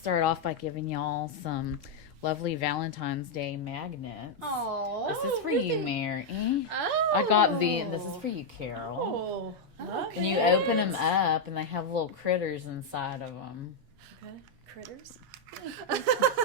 start off by giving y'all some lovely Valentine's Day magnets. Oh, this is for you, Mary. Oh, I got this is for you, Carol. Okay. And you open them up, and they have little critters inside of them. Okay. Critters?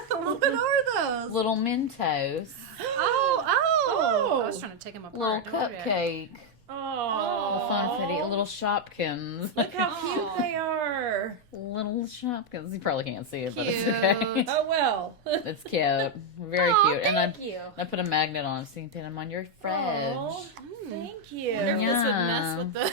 What are those? Little Mentos. Oh. I was trying to take them apart. Little cupcake. Oh. Funfetti. Little Shopkins. Look how cute they are. Little Shopkins. You probably can't see it, but it's Cute. okay. Oh, well. It's cute. Very cute. And Thank you. I put a magnet on it so you can put them on your fridge. Oh, thank you. I wonder if this would mess with the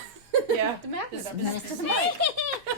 Yeah. the magnet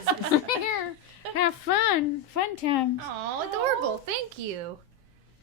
up Here, have fun. Fun time. Oh, adorable. Thank you.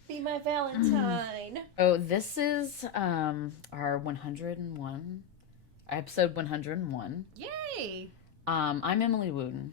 Be my Valentine. Oh, this is our 101, episode 101. Yay. I'm Emily Wooten.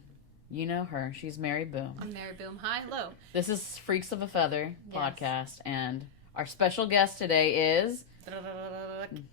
You know her. She's Mary Boom. I'm Mary Boom. Hi, hello. This is Freaks of a Feather Yes. podcast, and our special guest today is...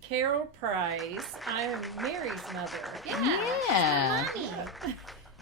Carol Price. I am Mary's mother. Yeah. Mommy.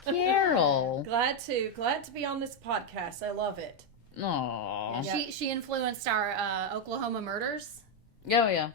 Carol. Glad to be on this podcast. I love it. Aww. Yeah. She influenced our Oklahoma murders Oh, yeah.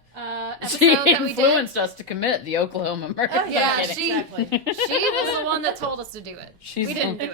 episode She that we did. influenced us to commit the Oklahoma murder. Oh, Yeah, I'm kidding. she Exactly. she was the one that told us to do it. She's We didn't do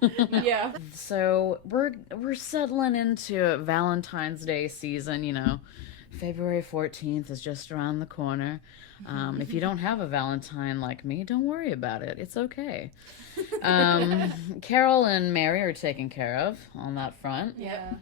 it. Yeah. So we're settling into Valentine's Day season, you know. February 14th is just around the corner. If you don't have a Valentine like me, don't worry about it. It's okay. Carol and Mary are taken care of on that front. Yep.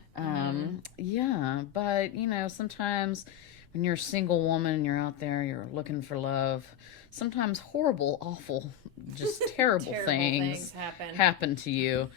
Yeah, but you know, sometimes when you're a single woman and you're out there, you're looking for love, sometimes horrible, awful, just terrible Terrible things happen. happen to you.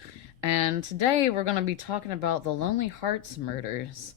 And today we're going to be talking about the Lonely Hearts murders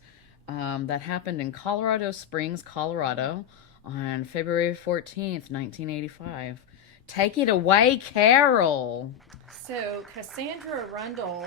that happened in Colorado Springs, Colorado on February 14th, 1985. Take it away, Carol. So Cassandra Rundle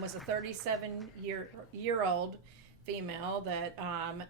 was a 37-year-old female that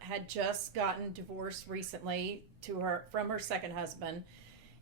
had just gotten divorced recently from her second husband,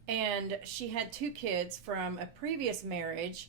and she had 2 kids from a previous marriage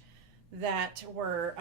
that were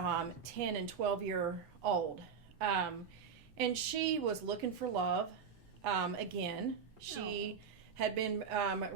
10 and 12 year old, and she was looking for love again. She had been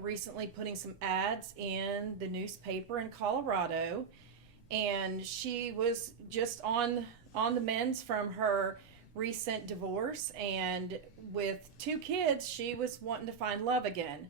recently putting some ads in the newspaper in Colorado, and she was just on the mends from her recent divorce, and with 2 kids, she was wanting to find love again.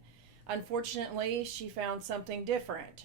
Unfortunately, she found something different.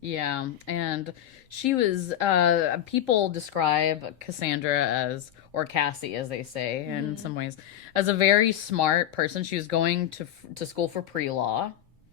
Yeah, and she was, people describe Cassandra as, or Cassie as they say in some ways, as a very smart person. She was going to school for pre-law.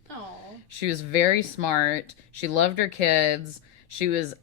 Oh. She was very smart. She loved her kids. She was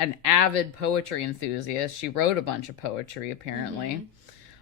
an avid poetry enthusiast. She wrote a bunch of poetry, apparently.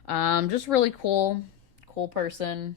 Just really cool person.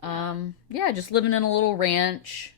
Yeah, just living in a little ranch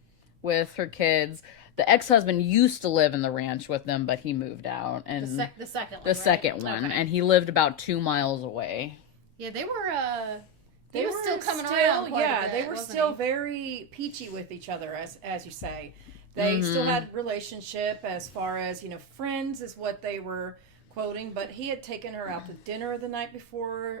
with her kids. The ex-husband used to live in the ranch with them, but he moved out. And The second one. the right? second one, Okay. and he lived about 2 miles away. Yeah, they were. He They was were still coming still, around. Quite a yeah, bit, they were wasn't still he? very peachy with each other, as you say. They still had relationship as far as, friends is what they were quoting, but he had taken her out to dinner the night before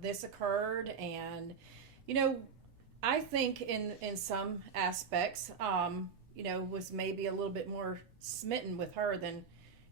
this occurred, and I think in some aspects was maybe a little bit more smitten with her than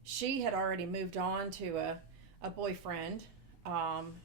she had already moved on to a boyfriend.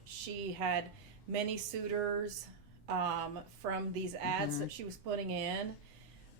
She had many suitors from these ads that she was putting in,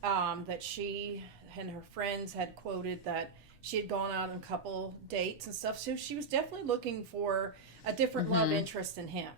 that she and her friends had quoted that she had gone out on a couple dates and stuff. So she was definitely looking for a different love interest in him.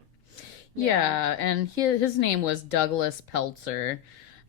Yeah, and his name was Douglas Peltzer.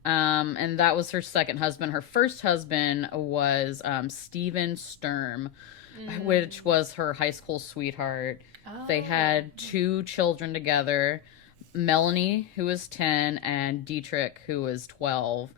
And that was her second husband. Her first husband was Stephen Sturm, which was her high school sweetheart. Oh. They had 2 children together, Melanie, who was 10, and Dietrich, who was 12.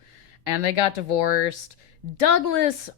And they got divorced. Douglas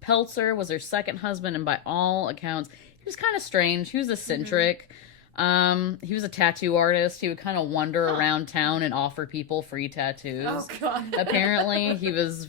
Peltzer was her second husband, and by all accounts, he was kind of strange. He was eccentric. He was a tattoo artist. He would kind of wander around town and offer people free tattoos. Oh God. Apparently, he was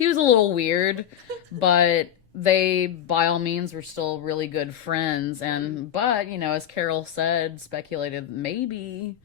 a little weird, but they, by all means, were still really good friends. But, as Carol said, speculated maybe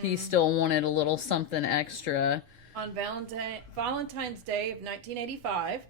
he still wanted a little something extra. On Valentine's Day of 1985,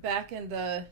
back in the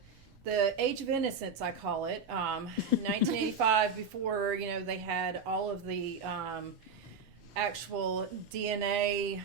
age of innocence, I call it, 1985, before, they had all of the actual DNA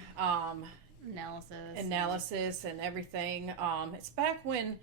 analysis and everything. It's back when,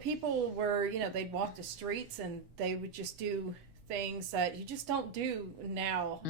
people were, they'd walk the streets and they would just do things that you just don't do now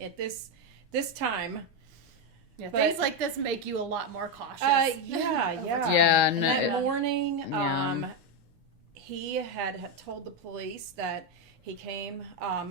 at this time. Yeah, things like this make you a lot more cautious. Yeah. And that morning, he had told the police that he came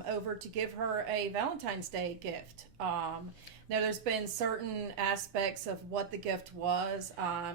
over to give her a Valentine's Day gift. Now, there's been certain aspects of what the gift was.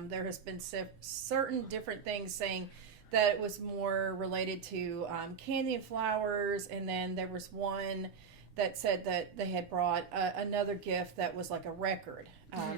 There has been certain different things saying that it was more related to candy and flowers, and then there was one that said that they had brought another gift that was like a record.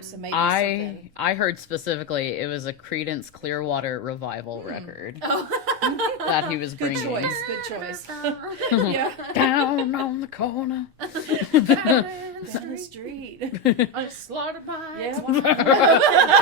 So maybe something. I heard specifically it was a Creedence Clearwater Revival record that he was bringing. Good choice. Yeah. Down on the corner. Down the street. I slaughtered by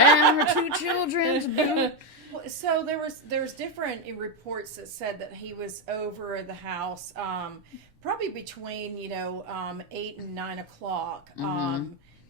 And her 2 children to boot. So there was different reports that said that he was over at the house, probably between 8 and 9 o'clock.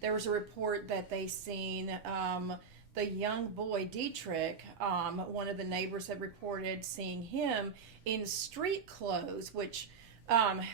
There was a report that they seen the young boy Dietrich. One of the neighbors had reported seeing him in street clothes, which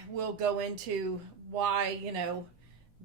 we'll go into why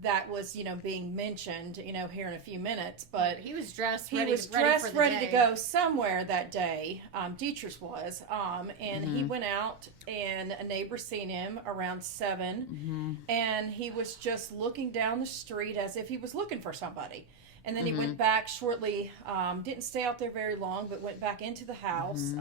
that was being mentioned here in a few minutes. But he was dressed he ready was to, dressed ready ready to go somewhere that day. Dietrich was, and he went out, and a neighbor seen him around 7, and he was just looking down the street as if he was looking for somebody. And then he went back shortly, didn't stay out there very long, but went back into the house,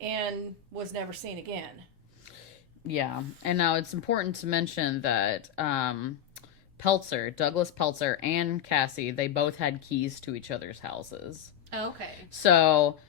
and was never seen again. Yeah, and now it's important to mention that Douglas Peltzer and Cassie, they both had keys to each other's houses. Okay. So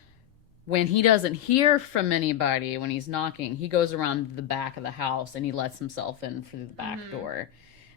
when he doesn't hear from anybody when he's knocking, he goes around the back of the house and he lets himself in through the back door.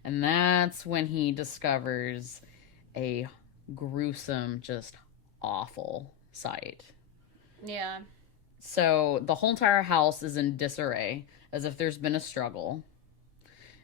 And that's when he discovers a gruesome, just awful sight. Yeah. So the whole entire house is in disarray, as if there's been a struggle.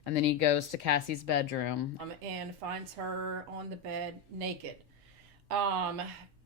And then he goes to Cassie's bedroom. And finds her on the bed, naked.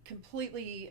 Completely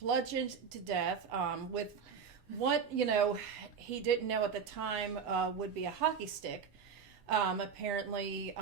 bludgeoned to death with what, he didn't know at the time would be a hockey stick. Apparently,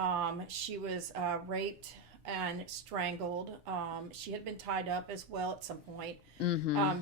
she was raped and strangled. She had been tied up as well at some point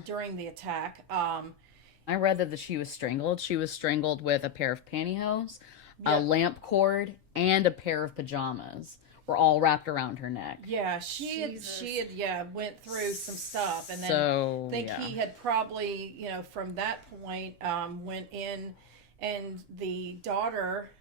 during the attack. I read that she was strangled. She was strangled with a pair of pantyhose, a lamp cord, and a pair of pajamas were all wrapped around her neck. Yeah, she had went through some stuff, and then he had probably, from that point, went in, and the daughter,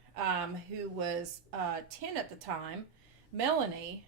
who was 10 at the time, Melanie,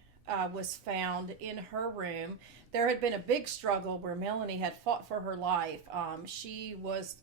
was found in her room. There had been a big struggle where Melanie had fought for her life. She was,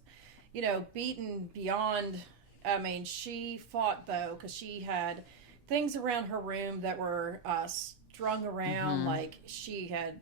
beaten beyond. I mean, she fought though, because she had things around her room that were strung around. Like she had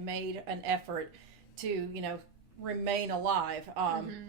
made an effort to, remain alive.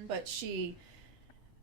But she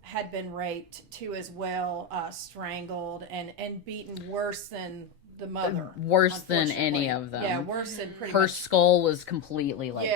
had been raped too as well, strangled and beaten worse than the mother. Worse than any of them. Yeah, worse than pretty her much. skull was completely like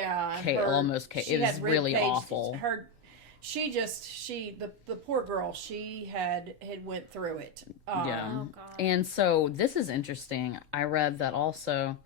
almost it was really awful. The poor girl, she had went through it. Oh, God. And so this is interesting. I read that also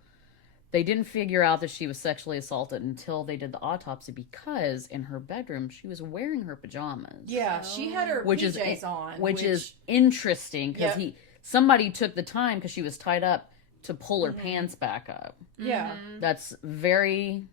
they didn't figure out that she was sexually assaulted until they did the autopsy, because in her bedroom she was wearing her pajamas. Yeah, she had her PJs on, which is interesting because somebody took the time, because she was tied up, to pull her pants back up. Yeah, that's very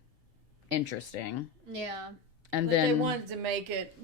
interesting. Yeah. And but then they wanted to make it,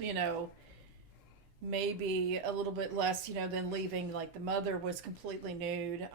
maybe a little bit less, than leaving, like the mother was completely nude.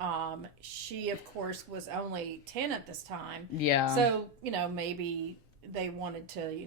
She, of course, was only 10 at this time. Yeah. So, maybe they wanted to,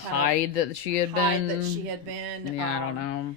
hide that she had been. That she had been. Yeah, I don't know.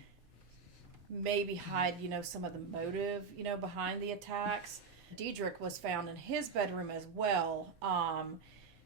Maybe hide, some of the motive, behind the attacks. Diedrich was found in his bedroom as well,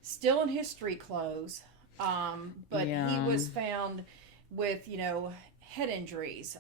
still in his street clothes, but he was found with, head injuries,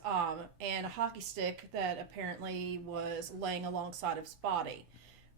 and a hockey stick that apparently was laying alongside his body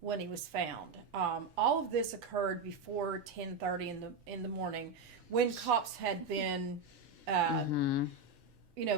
when he was found. All of this occurred before 10:30 in the morning, when cops had been,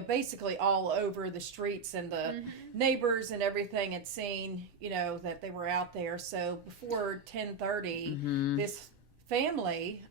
basically all over the streets, and the neighbors and everything had seen, that they were out there. So before 10:30, this family,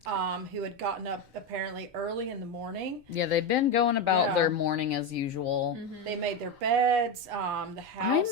who had gotten up apparently early in the morning. Yeah, they've been going about their morning as usual. They made their beds, the house,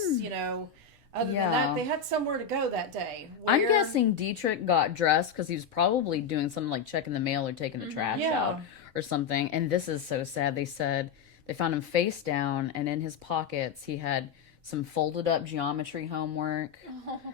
other than that, they had somewhere to go that day. I'm guessing Dietrich got dressed because he was probably doing something like checking the mail or taking the trash out or something. And this is so sad. They said they found him face down, and in his pockets he had some folded up geometry homework,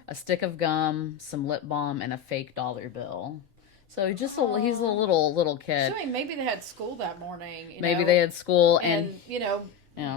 a stick of gum, some lip balm, and a fake dollar bill. So he's a little kid. So maybe they had school that morning. Maybe they had school, and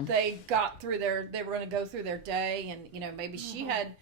they got through they were going to go through their day, and maybe she had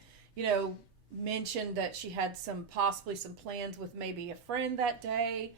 mentioned that she had possibly some plans with maybe a friend that day.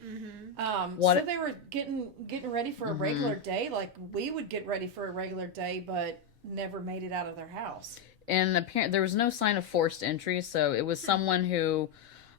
So they were getting ready for a regular day, like we would get ready for a regular day, but never made it out of their house. And apparently there was no sign of forced entry, so it was someone who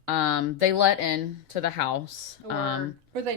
they let in to the house, or they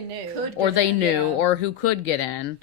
knew, or who could get in,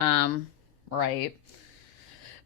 right?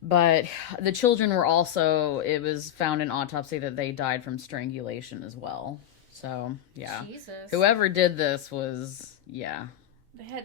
But the children were also, it was found in autopsy that they died from strangulation as well. So yeah, Jesus. Whoever did this was they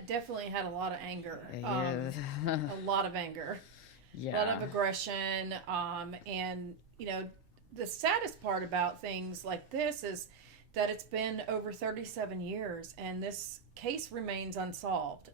definitely had a lot of anger, a lot of anger. A lot of aggression, and the saddest part about things like this is that it's been over 37 years and this case remains unsolved,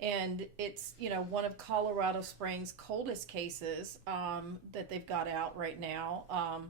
and it's one of Colorado Springs' coldest cases that they've got out right now.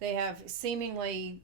They have seemingly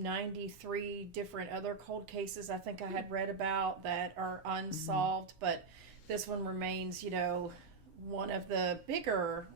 93 different other cold cases I think I had read about that are unsolved, but this one remains one of the bigger,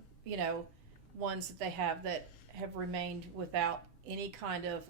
ones that they have that have remained without any kind of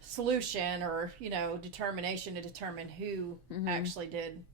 solution or, determination to determine who actually did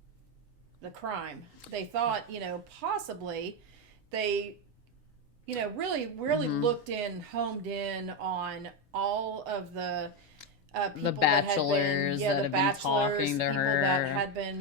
the crime. They thought, possibly they, really homed in on all of the the bachelors that had been talking to her, that had been,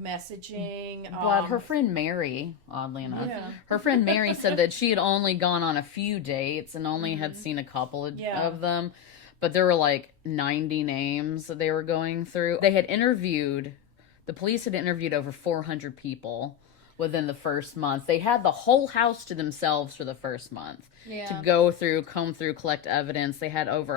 messaging. But her friend Mary, oddly enough, her friend Mary said that she had only gone on a few dates and only had seen a couple of them. But there were like 90 names that they were going through. The police had interviewed over 400 people within the first month. They had the whole house to themselves for the first month to go through, comb through, collect evidence. They had over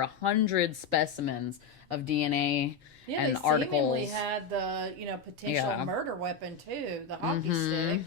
100 specimens of DNA and articles. They had the potential murder weapon too, the hockey stick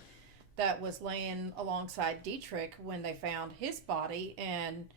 that was laying alongside Dietrich when they found his body. And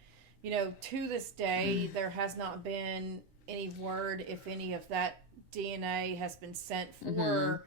to this day there has not been any word if any of that DNA has been sent for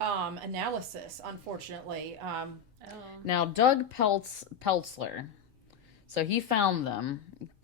analysis, unfortunately. Now, Doug Peltzler, so he found them,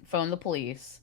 phoned the police.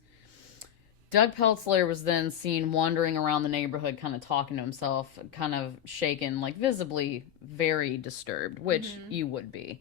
Doug Peltzler was then seen wandering around the neighborhood, kind of talking to himself, kind of shaken, like visibly very disturbed, which you would be.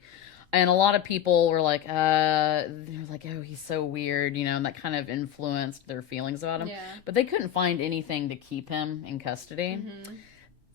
And a lot of people were like, oh, he's so weird, and that kind of influenced their feelings about him. Yeah. But they couldn't find anything to keep him in custody.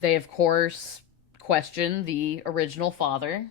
They, of course, questioned the original father,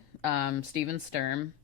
Stephen Sturm.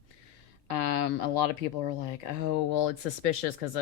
A lot of people were like, oh, well, it's suspicious because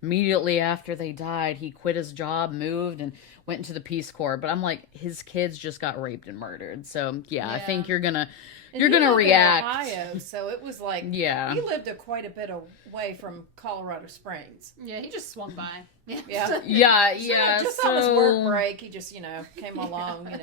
immediately after they died, he quit his job, moved, and went into the Peace Corps. But I'm like, his kids just got raped and murdered. So, I think you're going to react. In Ohio, so it was like, he lived quite a bit away from Colorado Springs. Yeah, he just swung by. Just on his work break, he just, came along,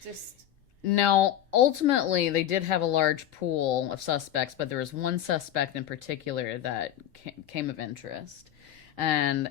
just... Now, ultimately, they did have a large pool of suspects, but there was one suspect in particular that came of interest. And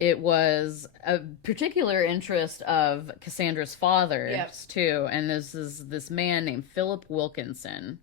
it was a particular interest of Cassandra's father, too. And this is this man named Philip Wilkinson,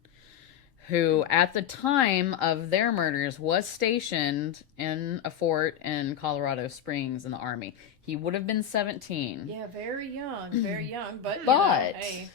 who at the time of their murders was stationed in a fort in Colorado Springs in the Army. He would have been 17. Yeah, very young, but hey.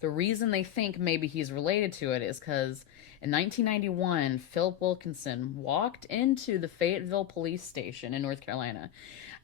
The reason they think maybe he's related to it is because in 1991, Philip Wilkinson walked into the Fayetteville police station in North Carolina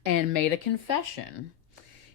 and made a confession.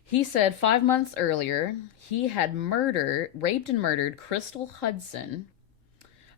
He said 5 months earlier, he had raped and murdered Crystal Hudson,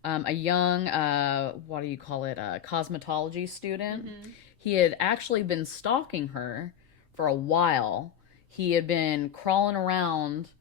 a young, cosmetology student. Mm-hmm. He had actually been stalking her for a while. He had been crawling around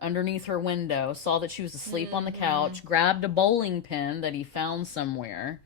underneath her window, saw that she was asleep on the couch, grabbed a bowling pin that he found somewhere,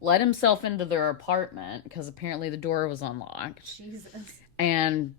let himself into their apartment, because apparently the door was unlocked. Jesus. And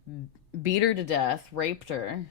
beat her to death, raped her,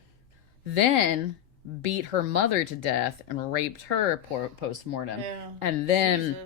then beat her mother to death and raped her post-mortem, and then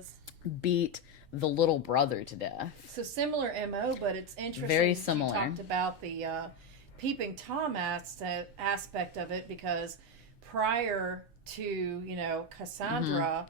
beat the little brother to death. So similar MO, but it's interesting. Very similar. You talked about the peeping Tom aspect of it, because prior to Cassandra,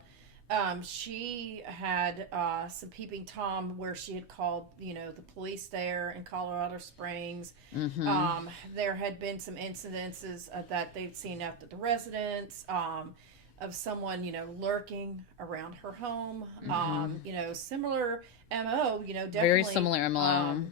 she had some peeping Tom where she had called the police there in Colorado Springs. Mm-hmm. There had been some incidences that they'd seen out at the residence of someone lurking around her home. Mm-hmm. Similar MO. Definitely very similar MO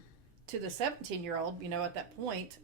to the 17-year-old. At that point.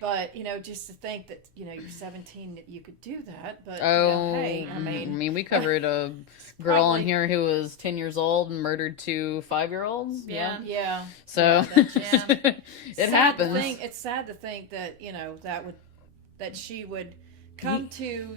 But, just to think that, you're 17, that you could do that. But, hey, I mean, we covered a girl on here who was 10 years old and murdered 2 5-year-olds. Yeah. So, it happens. It's sad to think that, that she would come to,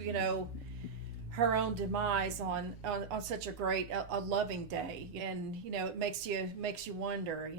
her own demise on such a great, a loving day. And, it makes you wonder,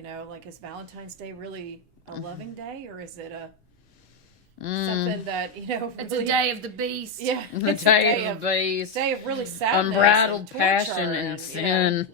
is Valentine's Day really a loving day, or is it something that it's a day of the beast? Yeah, it's a day of the beast. Day of really sadness, unbridled and passion and sin.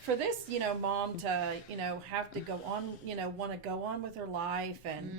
For this, mom to have to go on, want to go on with her life, and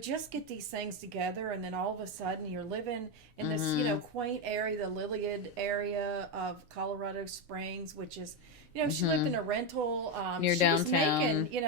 just get these things together, and then all of a sudden you're living in this quaint area, the Lillian area of Colorado Springs, which is. She lived in a rental near downtown. Was making,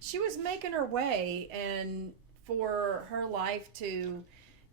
she was making her way, and for her life to,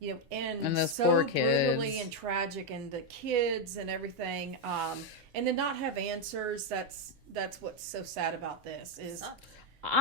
end and those so poor brutally kids. And tragic, and the kids and everything, and then not have answers. That's what's so sad about this.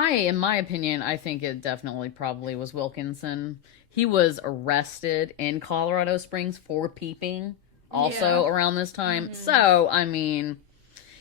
In my opinion, I think it definitely probably was Wilkinson. He was arrested in Colorado Springs for peeping, also around this time. Mm-hmm. So, I mean.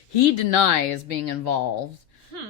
He denies being involved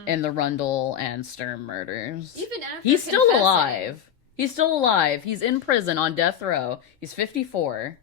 in the Rundle and Sturm murders. Even after he's still alive. He's still alive. He's in prison on death row. He's 54.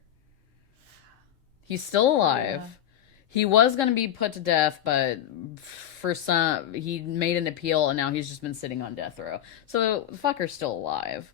He's still alive. Yeah. He was going to be put to death, but he made an appeal, and now he's just been sitting on death row. So the fucker's still alive.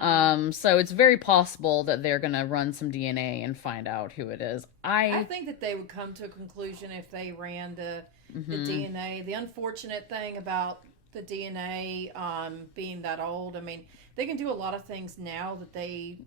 So it's very possible that they're going to run some DNA and find out who it is. I think that they would come to a conclusion if they ran the DNA. The unfortunate thing about the DNA being that old, I mean, they can do a lot of things now that they,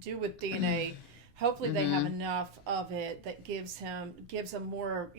do with DNA. Hopefully they have enough of it that gives them more,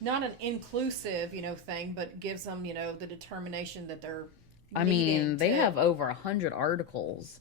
not an inclusive, thing, but gives them, the determination that they're they have over 100 articles.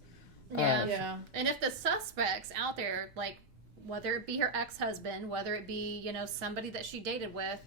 Yeah. And if the suspects out there, like, whether it be her ex-husband, whether it be, somebody that she dated with,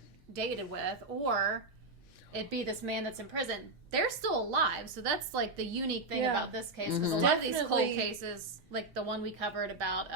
or it be this man that's in prison, they're still alive. So that's, like, the unique thing about this case. Because a lot of these cold cases, like the one we covered about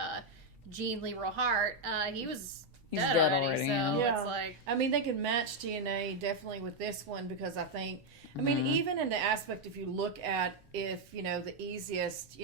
Jean Lee Rohart, he's dead already. So it's like... I mean, they can match DNA definitely with this one, because I think... I mean, even in the aspect, if you look at the easiest,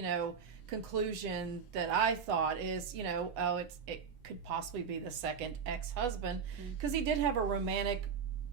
conclusion that I thought is, it could possibly be the second ex-husband, because he did have a romantic,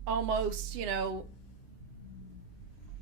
almost, a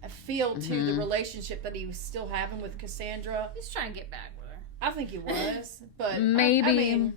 feel to the relationship that he was still having with Cassandra. He's trying to get back with her. I think he was, but maybe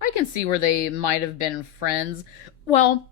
I can see where they might have been friends. Well,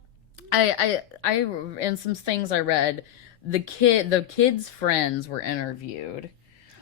I in some things I read, the kid's friends were interviewed,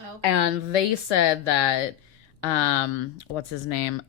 Oh. and they said that, what's his name,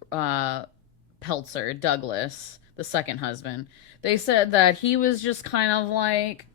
Peltzer Douglas, the second husband. They said that he was just kind of like,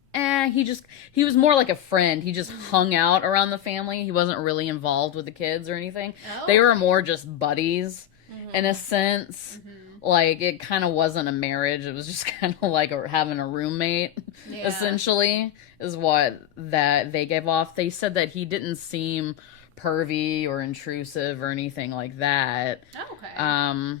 he was more like a friend. He just hung out around the family. He wasn't really involved with the kids or anything. Oh. They were more just buddies in a sense. Like, it kind of wasn't a marriage. It was just kind of like having a roommate, essentially, is what that they gave off. They said that he didn't seem pervy or intrusive or anything like that. Oh, okay.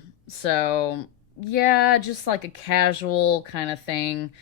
So, yeah, just like a casual kind of thing.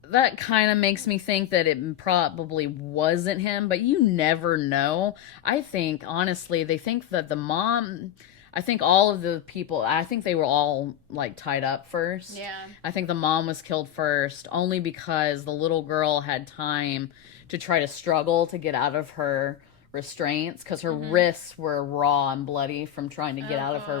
That kind of makes me think that it probably wasn't him, but you never know. I think, honestly, they think that the mom... I think all of the people, I think they were all, like, tied up first. Yeah. I think the mom was killed first, only because the little girl had time to try to struggle to get out of her restraints, because her wrists were raw and bloody from trying to get out of her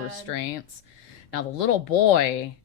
restraints. Now, the little boy,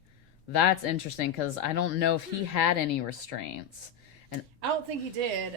that's interesting, because I don't know if he had any restraints. And I don't think he did.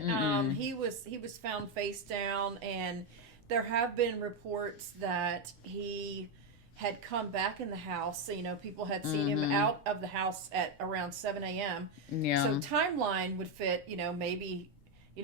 He was found face down, and there have been reports that he had come back in the house. So, people had seen him out of the house at around 7 a.m. Yeah. So timeline would fit, maybe he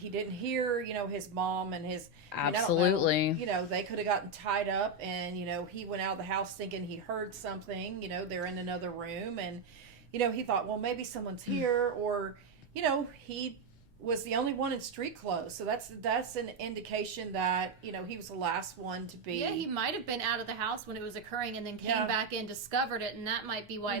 didn't hear, his mom and his... Absolutely. They could have gotten tied up, and, he went out of the house thinking he heard something, they're in another room, and, he thought, well, maybe someone's here, or, he was the only one in street clothes. So that's an indication that, he was the last one to be... Yeah, he might have been out of the house when it was occurring and then came back in, discovered it, and that might be why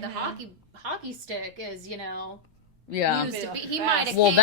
the hockey stick is, Yeah. used to be. He might have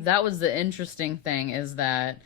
that was the interesting thing, is that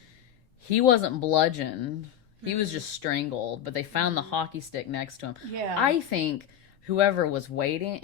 he wasn't bludgeoned. He was just strangled, but they found the hockey stick next to him. Yeah. I think whoever's watching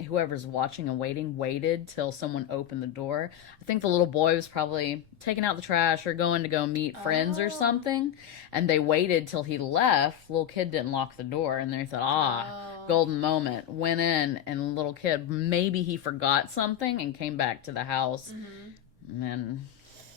and waited till someone opened the door. I think the little boy was probably taking out the trash or going to go meet friends or something, and they waited till he left. Little kid didn't lock the door, and they thought, golden moment. Went in, and little kid, maybe he forgot something and came back to the house. And then...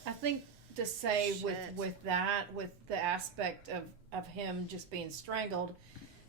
I think to say with the aspect of him just being strangled,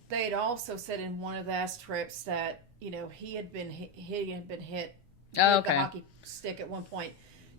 they had also said in one of the asterisks that he had been hit with the hockey stick at one point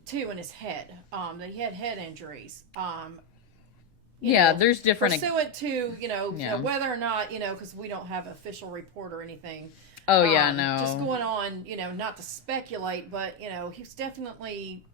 too in his head. That he had head injuries. There's different pursuant to whether or not because we don't have an official report or anything. Oh yeah, no. Just going on, not to speculate, but he's definitely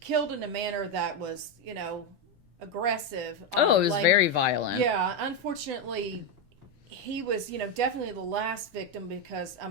killed in a manner that was aggressive. It was very violent. Yeah, unfortunately, he was, definitely the last victim because, I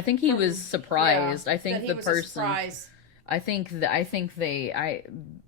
think he was surprised. Yeah, I think the person. I think they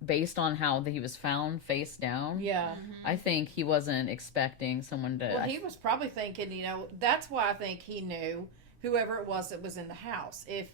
based on how he was found face down. Yeah. I think he wasn't expecting someone to. Well, he was probably thinking, that's why I think he knew whoever it was that was in the house. I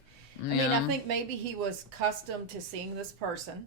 think maybe he was accustomed to seeing this person.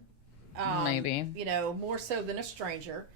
Maybe. More so than a stranger.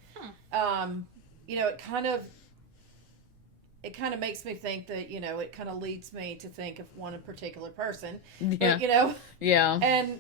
It kind of makes me think that, it kind of leads me to think of one particular person. Yeah. But, yeah. And,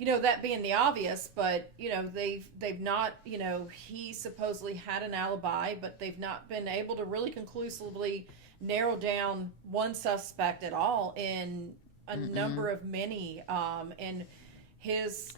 that being the obvious, but, they've not, he supposedly had an alibi, but they've not been able to really conclusively narrow down one suspect at all in a number of many. And his...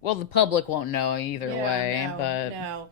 well, the public won't know either way, but no.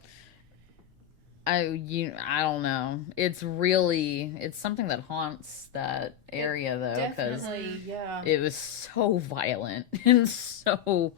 I don't know. It's something that haunts that area though, because it was so violent and so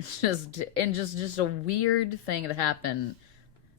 just a weird thing that happened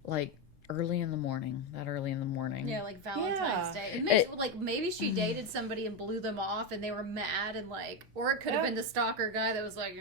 like early in the morning. Yeah, like Valentine's Day. It makes like maybe she dated somebody and blew them off, and they were mad, and or it could have been the stalker guy that was like,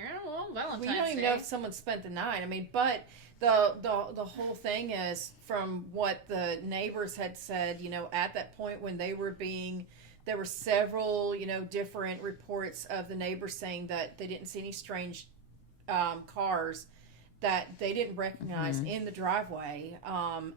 Valentine's Day. We don't even know if someone spent the night. But the whole thing is, from what the neighbors had said, at that point when there were several, different reports of the neighbors saying that they didn't see any strange cars that they didn't recognize in the driveway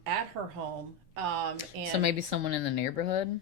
at her home. And so maybe someone in the neighborhood?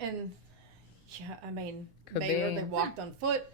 and yeah, I mean, Could maybe be. they walked on foot.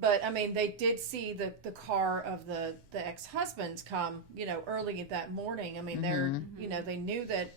But I mean, they did see the car of the ex-husbands come, early that morning. I mean, they're, they knew that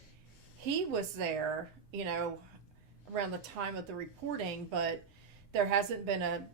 he was there, around the time of the reporting, but there hasn't been a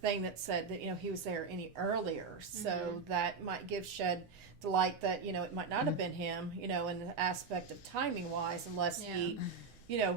thing that said that, he was there any earlier. So that might shed the light that, it might not have been him, in the aspect of timing wise, unless he,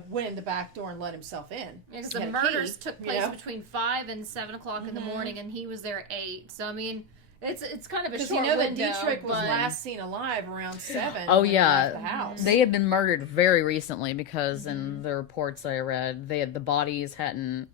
went in the back door and let himself in. Because the murders took place between 5 and 7 o'clock in the morning, and he was there at 8. So, I mean, it's kind of a short window. That Dietrich was last seen alive around 7. Oh, when yeah. he left the house. They had been murdered very recently because in the reports I read, the bodies hadn't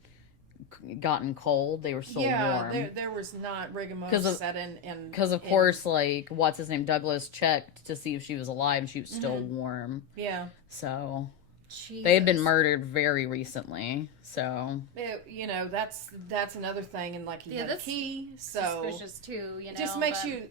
gotten cold. They were still warm. There was not rigor set in. Because, of course, like, what's his name? Douglas checked to see if she was alive, and she was still warm. Yeah. So... Jesus. They had been murdered very recently, so that's another thing, and like he had a key, so suspicious too. It just makes you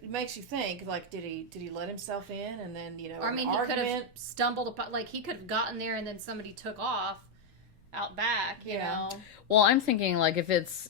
think, like, did he let himself in, and then or I mean, he could have stumbled upon, like, he could have gotten there, and then somebody took off out back, you know. Well, I'm thinking, like, if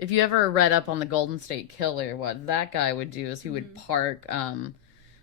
you ever read up on the Golden State Killer, what that guy would do is he would park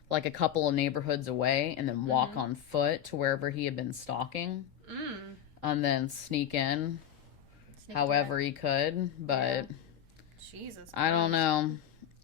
like a couple of neighborhoods away and then walk on foot to wherever he had been stalking and then sneak in however he could. But Jesus Christ. I don't know.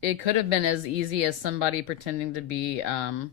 It could have been as easy as somebody pretending to be a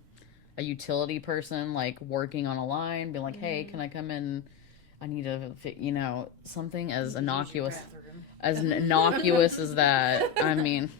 utility person, like working on a line, being like, hey, can I come in? I need to fit, something as innocuous as that. I mean,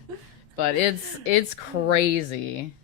but it's crazy.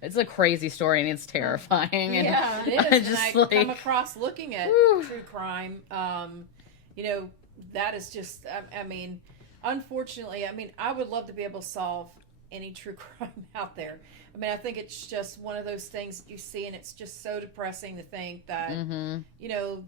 It's a crazy story, and it's terrifying. And yeah, it is. Just and I come across looking at true crime, that is just, I mean, unfortunately, I mean, I would love to be able to solve any true crime out there. I mean, I think it's just one of those things that you see, and it's just so depressing to think that,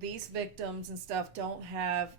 these victims and stuff don't have,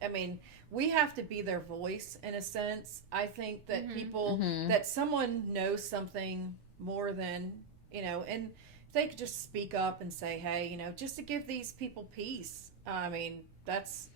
I mean, we have to be their voice in a sense. I think that people, that someone knows something more than, and they could just speak up and say, hey, just to give these people peace. I mean, it's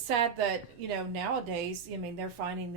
sad that, nowadays, I mean, they're finding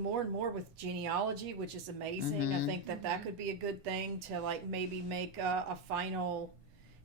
more and more with genealogy, which is amazing. I think that could be a good thing to, like, maybe make a final,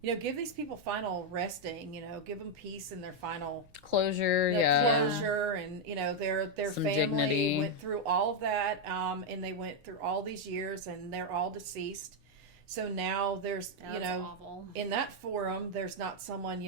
give these people final resting, give them peace in their final closure, closure, and their some family dignity. went through all of that, and they went through all these years, and they're all deceased. So now there's awful. In that forum, there's not someone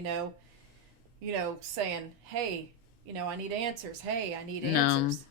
saying, hey, I need answers. Hey, I need answers.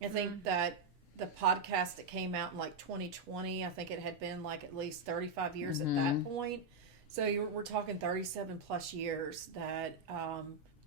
I think that the podcast that came out in like 2020, I think it had been like at least 35 years at that point. So we're talking 37 plus years that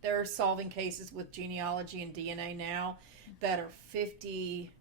they're solving cases with genealogy and DNA now that are 50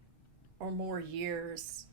or more years,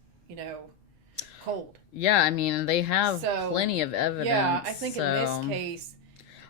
cold. Yeah, I mean, they have plenty of evidence. Yeah, I think in this case,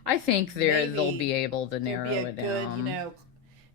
I think they'll be able to narrow it down.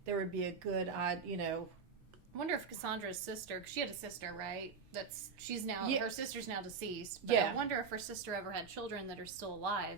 There would be a good, I wonder if Cassandra's sister, because she had a sister, right? She's now, her sister's now deceased. But I wonder if her sister ever had children that are still alive.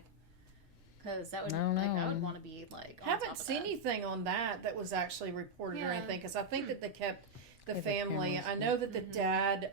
Because that would, I would want to be, like, on haven't top of seen that. anything on that was actually reported or anything. Because I think that they kept the family. I know that the dad,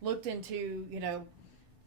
looked into,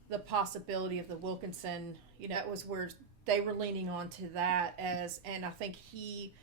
the possibility of the Wilkinson, that was where they were leaning on to that and I think he,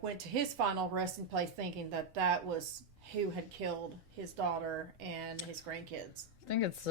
went to his final resting place thinking that was who had killed his daughter and his grandkids. I think it's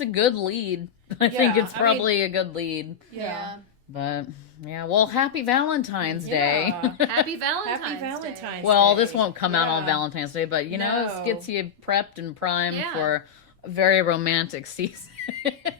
a good lead. I think it's probably a good lead. Yeah. But, well, happy Valentine's Day. Happy Valentine's Day. Well, this won't come out on Valentine's Day, but, it gets you prepped and primed for a very romantic season.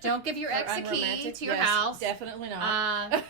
Don't give your ex a key to your house. Definitely not.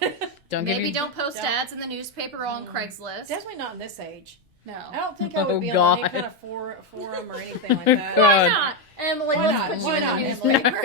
Don't post ads in the newspaper or on Craigslist. Definitely not in this age. No. I don't think I would be on any kind of forum or anything like that. Why not? Emily, Why let's not? put you Why in the not, newspaper.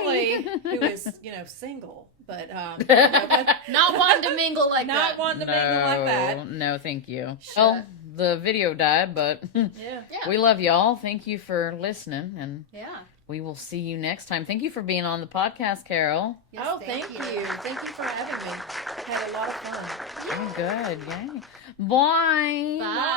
Emily, who is, single, but not wanting to mingle like that. Not wanting to mingle like that. No, thank you. Well, the video died, but Yeah. Yeah. we love y'all. Thank you for listening, and Yeah. we will see you next time. Thank you for being on the podcast, Carol. Yes, Oh, thank you. Thank you for having me. Had a lot of fun. Very good. Yay. Bye. Bye.